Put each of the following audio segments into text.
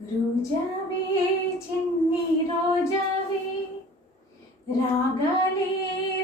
రోజావే చిన్ని రోజావే రాగాలే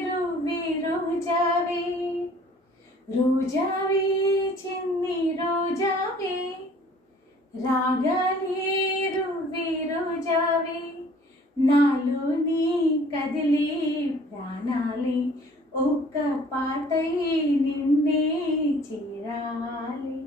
రువ్వే రోజావే రోజావే చిన్ని రోజావే రాగాలే రువ్వే రోజావే నాలోని కదిలే ప్రాణాలే ఒక్క పాటై నిన్నే చేరాలి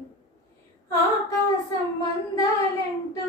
ఆకాశం అందాలంటూ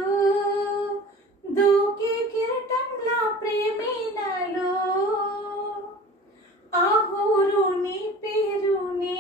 దూకే కిరటంలా ప్రేమే నాలో ఆ ఊరు నీ పేరునే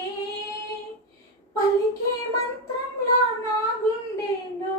పలికే మంత్రంలా నా గుండెలో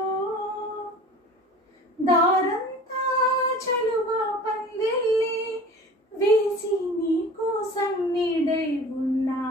దారంతా చలువా పందిళ్ళి వేసి నీ కోసం నీడై ఉన్నా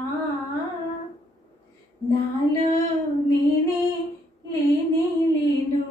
నాలో నేనే లేనే లేను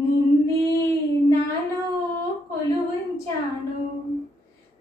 నిన్నే నాలో కొలువుంచాను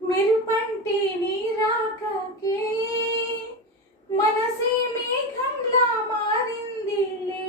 మెరుపంటి నీ రాకకే మనసే మేఘంలా మారిందిలే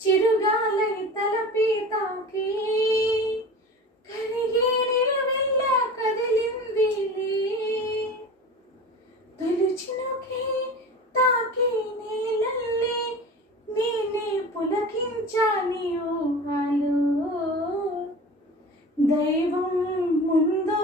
చిరుగాలై తలపి తాకి కరిగే నిలువెల్లా కదిలిందిలే తొలిచినకే తాకి నీలల్లే నేనే పులకించాని ఊహలో దైవం ముందో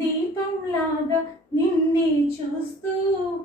దీపంలాగా నిన్నే చూస్తూ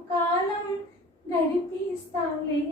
కాలం గడిపిస్తాలే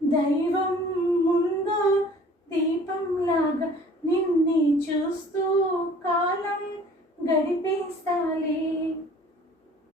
దైవం ముందో దీపంలాగా నిన్నే చూస్తూ కాలం గడిపేస్తాలే